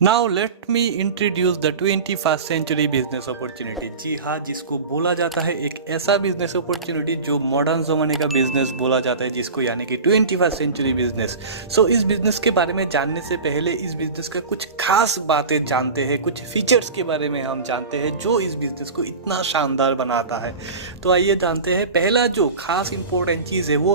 Now let me introduce the 21st century business opportunity. जी हाँ, जिसको बोला जाता है एक ऐसा बिजनेस अपॉर्चुनिटी जो मॉडर्न जमाने का बिजनेस बोला जाता है, जिसको यानी कि 21st सेंचुरी बिजनेस। सो इस बिजनेस के बारे में जानने से पहले इस बिजनेस का कुछ खास बातें जानते हैं, कुछ फीचर्स के बारे में हम जानते हैं जो इस बिजनेस को इतना शानदार बनाता है। तो आइए जानते हैं। पहला जो खास इंपॉर्टेंट चीज़ है वो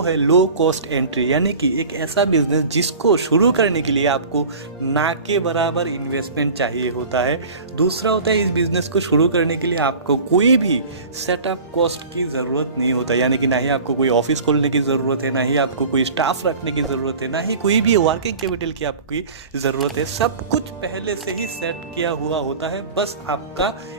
है लो कॉस्ट एंट्री, यानी कि एक ऐसा बिजनेस जिसको शुरू करने के लिए आपको ना के बराबर इन्वेस्टमेंट चाहिए होता है। दूसरा होता है, इस बिजनेस को शुरू करने के लिए आपको कोई भी सेटअप कॉस्ट की ज़रूरत नहीं होता, यानी कि ना ही आपको कोई ऑफिस खोलने की ज़रूरत है, ना ही आपको कोई स्टाफ रखने की ज़रूरत है, ना ही कोई भी वर्किंग कैपिटल की आपकी ज़रूरत है। सब कुछ पहले से ही सेट किया हुआ होता है, बस आपका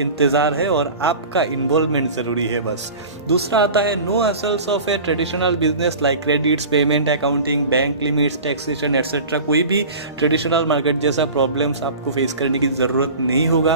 इंतज़ार है और आपका इन्वॉल्वमेंट ज़रूरी है बस। दूसरा आता है no hassles of a traditional business like credits, payment, accounting, bank limits, taxation etcetera. कोई भी ट्रेडिशनल मार्केट जैसा प्रॉब्लम्स आपको फेस करने की ज़रूरत नहीं होगा।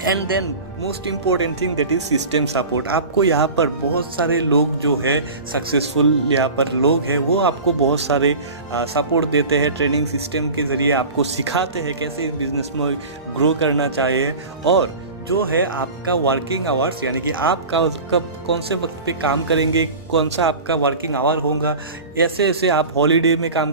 And then most important thing that is system support. आपको यहाँ पर बहुत सारे लोग जो है सक्सेसफुल यहाँ पर लोग हैं, वो आपको बहुत सारे सपोर्ट देते हैं, ट्रेनिंग सिस्टम के ज़रिए आपको सिखाते हैं कैसे इस बिज़नेस में ग्रो करना चाहिए। और जो है आपका वर्किंग आवर्स, यानी कि आप कब कौन से वक्त पे काम करेंगे, कौन सा आपका वर्किंग आवर होगा, ऐसे ऐसे आप हॉलीडे में काम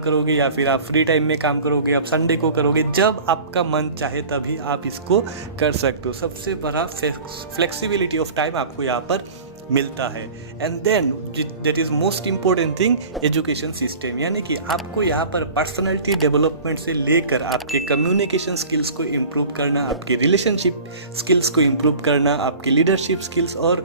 करोगे या फिर आप फ्री टाइम में काम करोगे, आप संडे को करोगे, जब आपका मन चाहे तभी आप इसको कर सकते हो। सबसे बड़ा फ्लेक्सिबिलिटी ऑफ टाइम आपको यहाँ पर मिलता है। And then that is most important thing, education system, यानी कि आपको यहाँ पर पर्सनालिटी डेवलपमेंट से लेकर आपके कम्युनिकेशन स्किल्स को इम्प्रूव करना, आपके रिलेशनशिप स्किल्स को इम्प्रूव करना, आपकी लीडरशिप स्किल्स और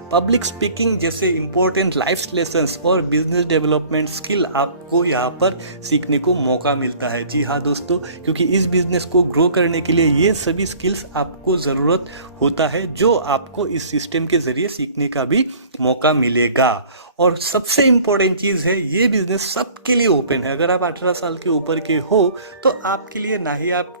पब्लिक स्पीकिंग जैसे इंपॉर्टेंट लाइफ लेसन्स और बिजनेस डेवलपमेंट स्किल आपको यहाँ पर सीखने को मौका मिलता है। जी हाँ दोस्तों, क्योंकि इस बिजनेस को ग्रो करने के लिए ये सभी स्किल्स आपको ज़रूरत होता है, जो आपको इस सिस्टम के ज़रिए सीखने का भी मौका मिलेगा। और सबसे इंपॉर्टेंट चीज है, ये बिजनेस सबके लिए ओपन है। अगर आप 18 साल के ऊपर के हो तो आपके लिए, ना ही आप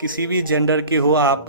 किसी भी जेंडर के हो, आप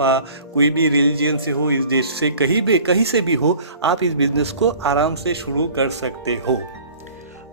कोई भी रिलीजियन से हो, इस देश से कहीं से भी हो, आप इस बिजनेस को आराम से शुरू कर सकते हो।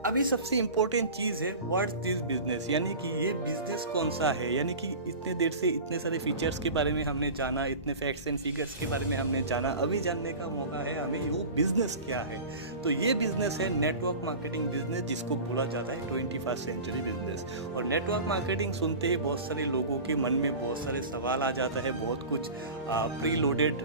अभी सबसे इम्पोर्टेंट चीज़ है व्हाट्स दिस बिजनेस, यानी कि ये बिजनेस कौन सा है। यानी कि इतने देर से इतने सारे फीचर्स के बारे में हमने जाना, इतने फैक्ट्स एंड फिगर्स के बारे में हमने जाना, अभी जानने का मौका है हमें वो बिजनेस क्या है। तो ये बिजनेस है नेटवर्क मार्केटिंग बिजनेस, जिसको बोला जाता है 21st सेंचुरी बिजनेस। और नेटवर्क मार्केटिंग सुनते ही बहुत सारे लोगों के मन में बहुत सारे सवाल आ जाता है, बहुत कुछ प्री लोडेड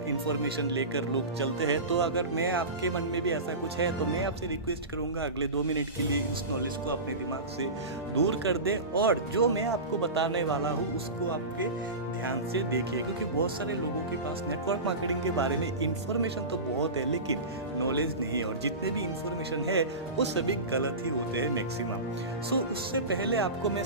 इंफॉर्मेशन लेकर लोग चलते हैं। तो अगर मैं आपके मन में भी ऐसा कुछ है तो मैं आपसे रिक्वेस्ट करूंगा अगले 2 मिनट के लिए इस नॉलेज को अपने दिमाग से दूर कर दे, और जो मैं आपको बताने वाला हूँ उसको आपके ध्यान से देखिए। क्योंकि बहुत सारे लोगों के पास नेटवर्क मार्केटिंग के बारे में इंफॉर्मेशन तो बहुत है, लेकिन नॉलेज नहीं है, और जितने भी इंफॉर्मेशन है वो सभी गलत ही होते हैं मैक्सिमम। सो उससे पहले आपको मैं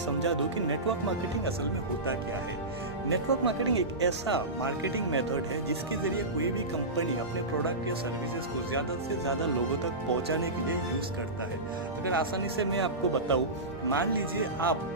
समझा दूं कि नेटवर्क मार्केटिंग असल में होता क्या है। नेटवर्क मार्केटिंग एक ऐसा मार्केटिंग मेथड है जिसके जरिए कोई भी कंपनी अपने प्रोडक्ट या सर्विसेज को ज़्यादा से ज़्यादा लोगों तक पहुंचाने के लिए यूज़ करता है। अगर आसानी से मैं आपको बताऊं, मान लीजिए आप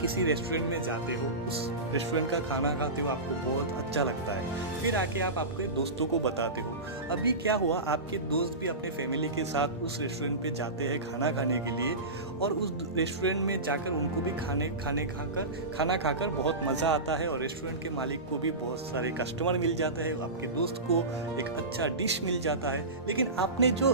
किसी रेस्टोरेंट में जाते हो, उस रेस्टोरेंट का खाना खाते हो, आपको बहुत अच्छा लगता है, फिर आके आप आपके दोस्तों को बताते हो। अभी क्या हुआ, आपके दोस्त भी अपने फैमिली के साथ उस रेस्टोरेंट पे जाते हैं खाना खाने के लिए, और उस रेस्टोरेंट में जाकर उनको भी खाना खाकर बहुत मज़ा आता है, और रेस्टोरेंट के मालिक को भी बहुत सारे कस्टमर मिल जाता है, आपके दोस्त को एक अच्छा डिश मिल जाता है। लेकिन आपने जो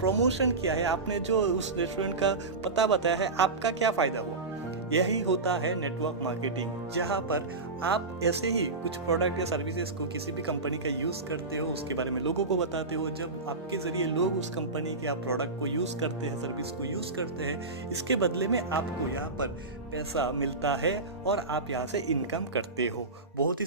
प्रमोशन किया है, आपने जो उस रेस्टोरेंट का पता बताया है, आपका क्या फ़ायदा हुआ? यही होता है नेटवर्क मार्केटिंग, जहाँ पर आप ऐसे ही कुछ प्रोडक्ट या सर्विसेज को किसी भी कंपनी का यूज़ करते हो, उसके बारे में लोगों को बताते हो। जब आपके ज़रिए लोग उस कंपनी के आप प्रोडक्ट को यूज़ करते हैं, सर्विस को यूज़ करते हैं, इसके बदले में आपको यहाँ पर पैसा मिलता है और आप यहाँ से इनकम करते हो। बहुत ही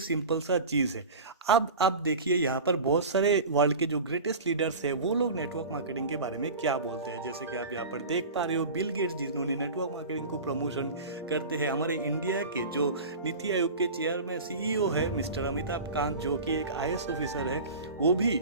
सिंपल सा चीज़ है। अब आप देखिए यहाँ पर बहुत सारे वर्ल्ड के जो ग्रेटेस्ट लीडर्स हैं वो लोग नेटवर्क मार्केटिंग के बारे में क्या बोलते हैं। जैसे कि आप यहाँ पर देख पा रहे हो, बिल गेट्स जिन्होंने नेटवर्क मार्केटिंग को प्रमोशन करते हैं। हमारे इंडिया के जो नीति आयोग के चेयरमैन सीईओ है मिस्टर अमिताभ कांत, जो कि एक आईएएस ऑफिसर है, वो भी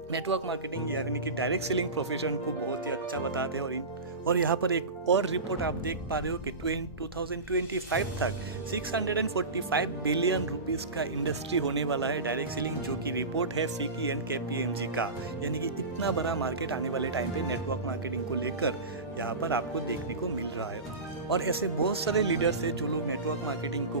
नेटवर्क मार्केटिंग यानी कि डायरेक्ट सेलिंग प्रोफेशन को बहुत ही अच्छा बताते हैं। और यहाँ पर एक और रिपोर्ट आप देख पा रहे हो कि 2025 तक 645 बिलियन रुपीस का इंडस्ट्री होने वाला है डायरेक्ट सेलिंग, जो कि रिपोर्ट है फिकी एंड केपीएमजी का। यानी कि इतना बड़ा मार्केट आने वाले टाइम पे नेटवर्क मार्केटिंग को लेकर यहाँ पर आपको देखने को मिल रहा है। और ऐसे बहुत सारे लीडर्स हैं जो लोग नेटवर्क मार्केटिंग को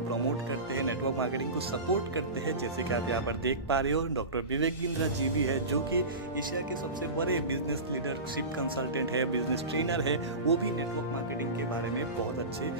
प्रमोट करते हैं, नेटवर्क मार्केटिंग को सपोर्ट करते हैं, जैसे कि आप यहाँ पर देख पा रहे हो। डॉक्टर विवेक बिंद्रा जी भी है जो कि एशिया के सबसे बड़े बिजनेस लीडरशिप कंसल्टेंट है, बिजनेस ट्रेनर है। वो भी नेटवर्क मार्केटिंग के बारे में बहुत अच्छे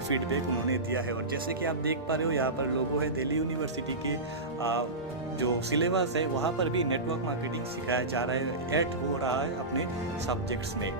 फीडबैक उन्होंने दिया है। और जैसे कि आप देख पा रहे हो यहाँ पर लोगो है दिल्ली यूनिवर्सिटी के जो सिलेबस है वहाँ पर भी नेटवर्क मार्केटिंग सिखाया जा रहा है, ऐड हो रहा है अपने सब्जेक्ट्स में।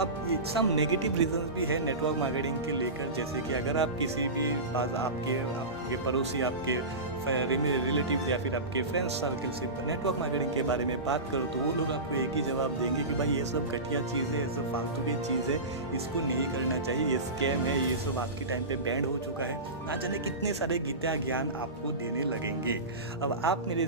अब सम नेगेटिव रीजंस भी है नेटवर्क मार्केटिंग के लेकर, जैसे कि अगर आप किसी भी पास आपके पड़ोसी, आपके रिलेटिव या फिर आपके फ्रेंड्स सर्कल से नेटवर्क मार्केटिंग के बारे में बात करो तो वो लोग आपको एक ही जवाब देंगे कि भाई ये सब घटिया चीज़ है, ये सब फालतू की चीज़ है, इसको नहीं करना चाहिए, ये स्कैम है, ये सब आज के टाइम पे बैंड हो चुका है। ना जाने कितने सारे गीता ज्ञान आपको देने लगेंगे। अब आप मेरे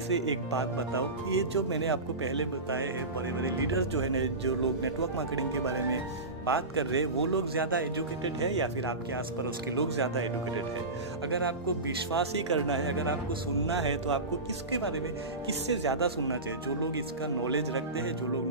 से एक बात बताओ, ये जो मैंने आपको पहले बताए हैं बड़े बड़े लीडर्स जो है जो लोग नेटवर्क मार्केटिंग के बारे में बात कर रहे हैं, वो लोग ज़्यादा एजुकेटेड है या फिर आपके आस पड़ोस के लोग ज़्यादा एजुकेटेड है? अगर आपको विश्वास ही करना है, अगर आपको सुनना है तो आपको किसके बारे में, किससे ज़्यादा सुनना चाहिए? जो लोग इसका नॉलेज रखते हैं, जो लोग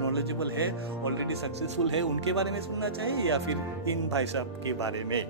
नॉलेजेबल है, ऑलरेडी सक्सेसफुल है, उनके बारे में सुनना चाहिए या फिर इन भाई साहब के बारे में?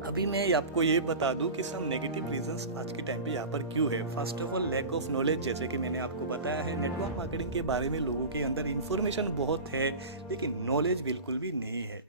अभी मैं आपको ये बता दूं कि सम नेगेटिव रीजंस आज के टाइम पे यहाँ पर क्यों है। First of all lack of knowledge, जैसे कि मैंने आपको बताया है नेटवर्क मार्केटिंग के बारे में लोगों के अंदर इन्फॉर्मेशन बहुत है लेकिन नॉलेज बिल्कुल भी नहीं है।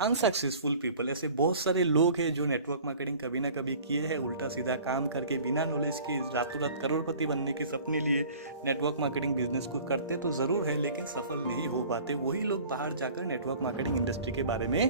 अनसक्सेसफुल पीपल, ऐसे बहुत सारे लोग हैं जो नेटवर्क मार्केटिंग कभी ना कभी किए हैं, उल्टा सीधा काम करके बिना नॉलेज के रातों रात करोड़पति बनने के सपने लिए नेटवर्क मार्केटिंग बिजनेस को करते तो ज़रूर है लेकिन सफल नहीं हो पाते। वही लोग बाहर जाकर नेटवर्क मार्केटिंग इंडस्ट्री के बारे में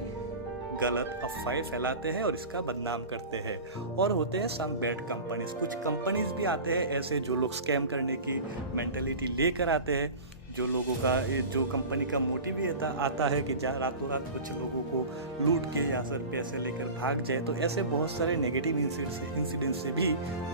गलत अफवाहें फैलाते हैं और इसका बदनाम करते हैं। और होते हैं सम बैड कंपनीज, कुछ कंपनीज भी आते हैं ऐसे जो लोग स्कैम करने की मेंटेलिटी लेकर आते हैं, जो लोगों का जो कंपनी का मोटिव ही आता है कि रातों रात कुछ लोगों को लूट के या फिर पैसे लेकर भाग जाए। तो ऐसे बहुत सारे नेगेटिव इंसिडेंट से भी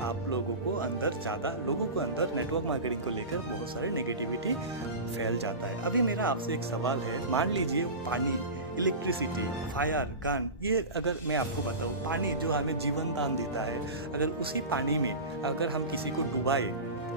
आप लोगों को अंदर नेटवर्क मार्केटिंग को लेकर बहुत सारे नेगेटिविटी फैल जाता है। अभी मेरा आपसे एक सवाल है, मान लीजिए पानी, इलेक्ट्रिसिटी, फायर, गन, ये अगर मैं आपको बताऊँ, पानी जो हमें जीवन दान देता है, अगर उसी पानी में अगर हम किसी को डुबाए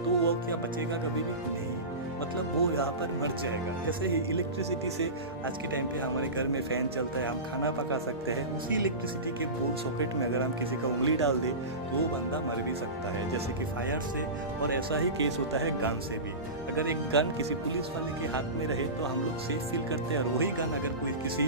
तो वो क्या बचेगा? कभी भी नहीं, मतलब वो यहाँ पर मर जाएगा। जैसे ही इलेक्ट्रिसिटी से आज के टाइम पे हमारे घर में फैन चलता है, आप खाना पका सकते हैं, उसी इलेक्ट्रिसिटी के पोल सॉकेट में अगर हम किसी का उंगली डाल दें तो वो बंदा मर भी सकता है, जैसे कि फायर से। और ऐसा ही केस होता है गन से भी। अगर एक गन किसी पुलिस वाले के हाथ में रहे तो हम लोग सेफ फील करते हैं, और वही गन अगर कोई किसी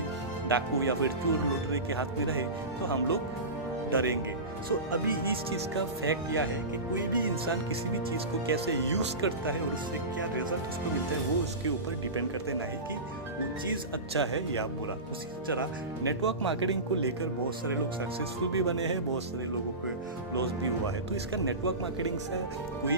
डाकू या फिर चोर लुटेरे के हाथ में रहे तो हम लोग डरेंगे। सो अभी इस चीज़ का फैक्ट यह है कि कोई भी इंसान किसी भी चीज़ को कैसे यूज़ करता है और उससे क्या रिजल्ट उसको मिलता है वो उसके ऊपर डिपेंड करते हैं, नहीं कि वो चीज़ अच्छा है या बुरा। उसी तरह नेटवर्क मार्केटिंग को लेकर बहुत सारे लोग सक्सेसफुल भी बने हैं, बहुत सारे लोगों को लॉस भी हुआ है। तो इसका नेटवर्क मार्केटिंग से कोई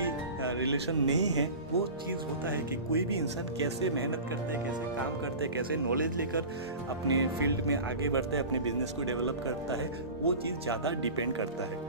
रिलेशन नहीं है। वो चीज़ होता है कि कोई भी इंसान कैसे मेहनत करता है, कैसे काम करता है, कैसे नॉलेज लेकर अपने फील्ड में आगे बढ़ता है, अपने बिजनेस को डेवलप करता है, वो चीज़ ज़्यादा डिपेंड करता है।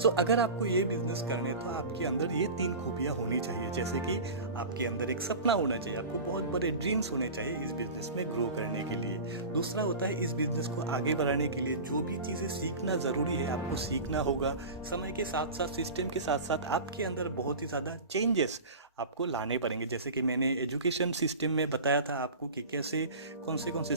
सो अगर आपको ये बिजनेस करना है तो आपके अंदर ये 3 खूबियाँ होनी चाहिए, जैसे कि आपके अंदर एक सपना होना चाहिए, आपको बहुत बड़े ड्रीम्स होने चाहिए इस बिजनेस में ग्रो करने के लिए। दूसरा होता है इस बिजनेस को आगे बढ़ाने के लिए जो भी चीज़ें सीखना ज़रूरी है आपको सीखना होगा। समय के साथ साथ, सिस्टम के साथ साथ आपके अंदर बहुत ही ज़्यादा चेंजेस आपको लाने पड़ेंगे, जैसे कि मैंने एजुकेशन सिस्टम में बताया था आपको कि कैसे कौन से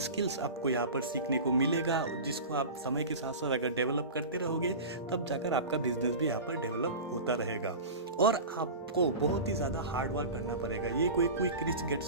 स्किल्स आपको यहाँ पर सीखने को मिलेगा, जिसको आप समय के साथ साथ अगर डेवलप करते रहोगे तब जाकर आपका बिजनेस भी यहाँ पर डेवलप होता रहेगा। और आपको बहुत ही ज़्यादा हार्ड वर्क करना पड़ेगा। ये कोई क्विक रिच गेट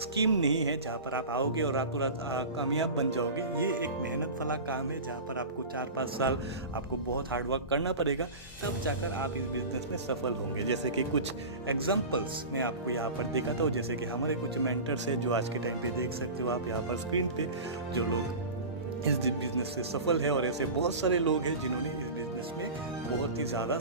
स्कीम नहीं है जहाँ पर आप आओगे और रातों रात कामयाब बन जाओगे। ये एक मेहनत वाला काम है जहाँ पर आपको 4-5 साल आपको बहुत हार्ड वर्क करना पड़ेगा, तब जाकर आप इस बिजनेस में सफल होंगे। जैसे कि कुछ एग्जाम्पल्स मैं आपको यहाँ पर देखा था, जैसे कि हमारे कुछ मेंटर्स है जो आज के टाइम पे देख सकते हो आप यहाँ पर स्क्रीन पे, जो लोग इस बिजनेस से सफल है। और ऐसे बहुत सारे लोग हैं जिन्होंने इस बिजनेस में बहुत ही ज़्यादा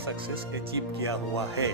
सक्सेस अचीव किया हुआ है।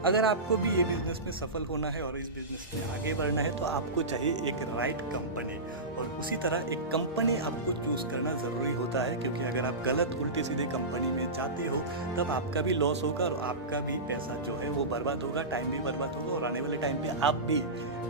अगर आपको भी ये बिजनेस में सफल होना है और इस बिजनेस में आगे बढ़ना है तो आपको चाहिए एक राइट कंपनी, और उसी तरह एक कंपनी आपको चूज़ करना ज़रूरी होता है, क्योंकि अगर आप गलत उल्टे सीधे कंपनी में जाते हो तब आपका भी लॉस होगा और आपका भी पैसा जो है वो बर्बाद होगा, टाइम भी बर्बाद होगा और आने वाले टाइम पे आप भी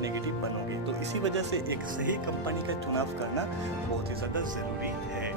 नेगेटिव बनोगे। तो इसी वजह से एक सही कंपनी का चुनाव करना बहुत ही ज़्यादा ज़रूरी है।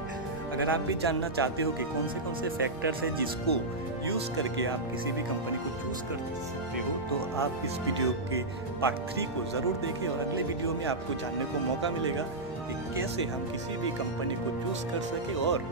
अगर आप भी जानना चाहते हो कि कौन से फैक्टर्स हैं जिसको यूज़ करके आप किसी भी कंपनी को चूज कर सकते हो, तो आप इस वीडियो के पार्ट 3 को ज़रूर देखें और अगले वीडियो में आपको जानने को मौका मिलेगा कि कैसे हम किसी भी कंपनी को चूज कर सके और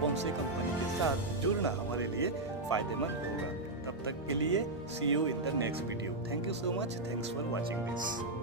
कौन से कंपनी के साथ जुड़ना हमारे लिए फ़ायदेमंद होगा। तब तक के लिए see you in the next video. Thank you so much, thanks for watching this.